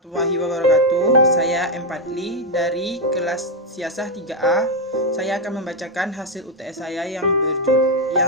Warahmatullahi wabarakatuh. Saya M. Fadli dari kelas Siasah 3A. Saya akan membacakan hasil UTS saya yang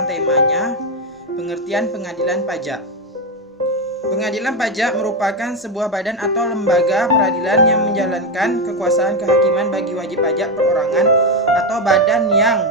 temanya pengertian pengadilan pajak. Pengadilan pajak merupakan sebuah badan atau lembaga peradilan yang menjalankan kekuasaan kehakiman bagi wajib pajak perorangan atau badan yang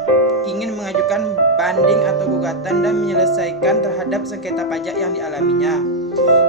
ingin mengajukan banding atau gugatan dan menyelesaikan terhadap sengketa pajak yang dialaminya.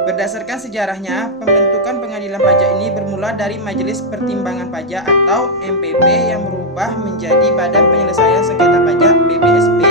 Berdasarkan sejarahnya, pembentukan pengadilan pajak ini bermula dari Majelis Pertimbangan Pajak atau MPP yang berubah menjadi Badan Penyelesaian Sengketa Pajak BPSP.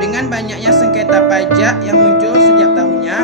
Dengan banyaknya sengketa pajak yang muncul setiap tahunnya,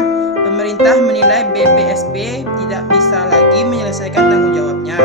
pemerintah menilai BPSP tidak bisa lagi menyelesaikan tanggung jawabnya.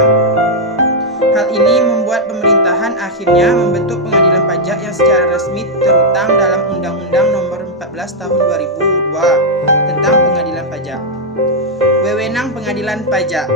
Hal ini membuat pemerintahan akhirnya membentuk pengadilan pajak yang secara resmi terutang dalam Undang-Undang Nomor 14 Tahun 2002 tentang Pengadilan Pajak. Wewenang Pengadilan Pajak.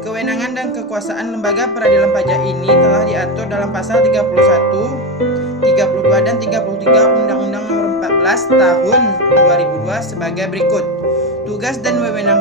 Kewenangan dan kekuasaan lembaga peradilan pajak ini telah diatur dalam pasal 31, 32 dan 33 Undang-Undang Nomor 14 Tahun 2002 sebagai berikut. Tugas dan wewenang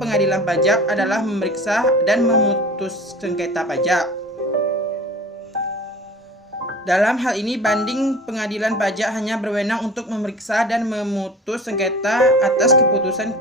pengadilan pajak adalah memeriksa dan memutus sengketa pajak. Dalam hal ini, banding pengadilan pajak hanya berwenang untuk memeriksa dan memutus sengketa atas keputusan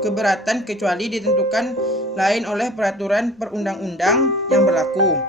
keberatan kecuali ditentukan lain oleh peraturan perundang-undang yang berlaku.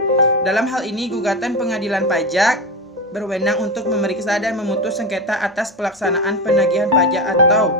Dalam hal ini, gugatan pengadilan pajak berwenang untuk memeriksa dan memutus sengketa atas pelaksanaan penagihan pajak atau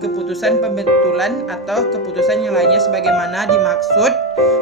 keputusan pembetulan atau keputusan yang lainnya sebagaimana dimaksud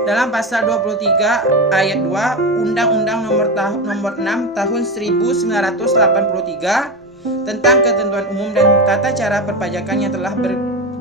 dalam pasal 23 ayat 2 Undang-Undang Nomor 6 Tahun 1983 tentang ketentuan umum dan tata cara perpajakan yang telah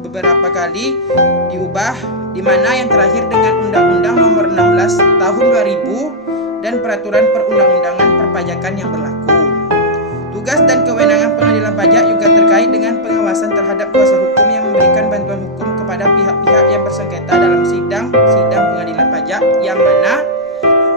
beberapa kali diubah, di mana yang terakhir dengan Undang-Undang Nomor 16 Tahun 2000 dan peraturan perundang-undangan perpajakan yang berlaku. Tugas dan kewenangan pengadilan pajak juga terkait dengan pengawasan terhadap kuasa hukum yang memberikan bantuan hukum kepada pihak-pihak yang bersengketa dalam sidang pengadilan pajak, yang mana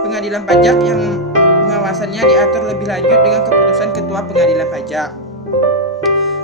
pengadilan pajak yang pengawasannya diatur lebih lanjut dengan keputusan ketua pengadilan pajak.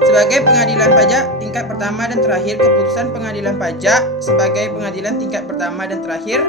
Sebagai pengadilan pajak tingkat pertama dan terakhir, keputusan pengadilan pajak sebagai pengadilan tingkat pertama dan terakhir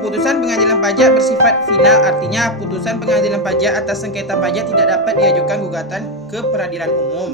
putusan pengadilan pajak bersifat final, artinya putusan pengadilan pajak atas sengketa pajak tidak dapat diajukan gugatan ke peradilan umum.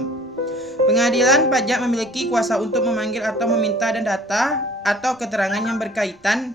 Pengadilan pajak memiliki kuasa untuk memanggil atau meminta data atau keterangan yang berkaitan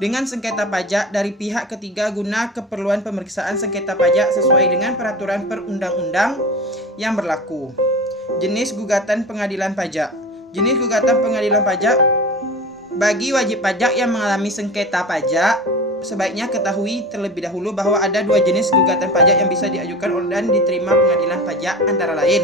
dengan sengketa pajak dari pihak ketiga guna keperluan pemeriksaan sengketa pajak sesuai dengan peraturan perundang-undang yang berlaku. Jenis gugatan pengadilan pajak. Jenis gugatan pengadilan pajak bagi wajib pajak yang mengalami sengketa pajak, sebaiknya ketahui terlebih dahulu bahwa ada dua jenis gugatan pajak yang bisa diajukan dan diterima pengadilan pajak, antara lain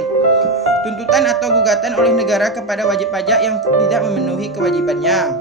tuntutan atau gugatan oleh negara kepada wajib pajak yang tidak memenuhi kewajibannya.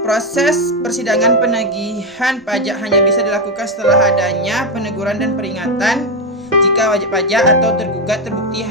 Proses persidangan penagihan pajak hanya bisa dilakukan setelah adanya peneguran dan peringatan jika wajib pajak atau tergugat terbukti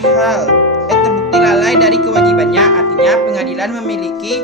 lalai dari kewajibannya, artinya pengadilan memiliki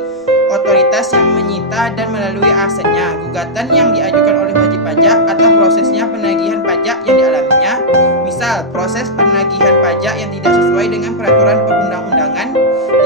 otoritas yang menyita dan melalui asetnya gugatan yang diajukan oleh wajib pajak atau prosesnya penagihan pajak yang dialaminya. Misal, proses penagihan pajak yang tidak sesuai dengan peraturan perundang-undangan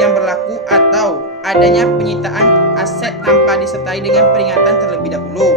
yang berlaku atau adanya penyitaan aset tanpa disertai dengan peringatan terlebih dahulu.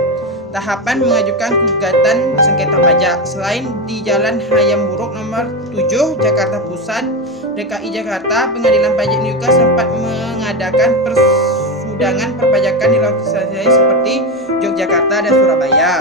Tahapan mengajukan gugatan sengketa pajak. Selain di Jalan Hayam Buruk nomor 7 Jakarta Pusat, DKI Jakarta, pengadilan pajak ini juga sempat mengadakan persidangan perpajakan di lokasi seperti Yogyakarta dan Surabaya.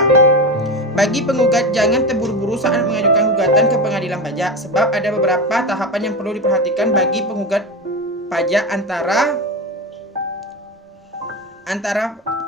Bagi penggugat, jangan terburu-buru saat mengajukan gugatan ke pengadilan pajak, sebab ada beberapa tahapan yang perlu diperhatikan bagi penggugat pajak antara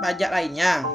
pajak lainnya.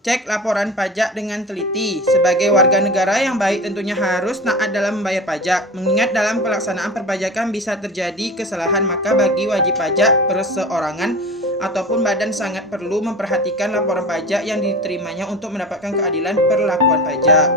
Cek laporan pajak dengan teliti. Sebagai warga negara yang baik tentunya harus taat dalam membayar pajak. Mengingat dalam pelaksanaan perpajakan bisa terjadi kesalahan, maka bagi wajib pajak perseorangan ataupun badan sangat perlu memperhatikan laporan pajak yang diterimanya untuk mendapatkan keadilan perlakuan pajak.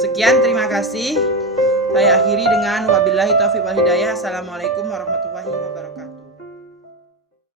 Sekian, terima kasih. Saya akhiri dengan wabillahi taufiq wal hidayah. Assalamualaikum warahmatullahi wabarakatuh.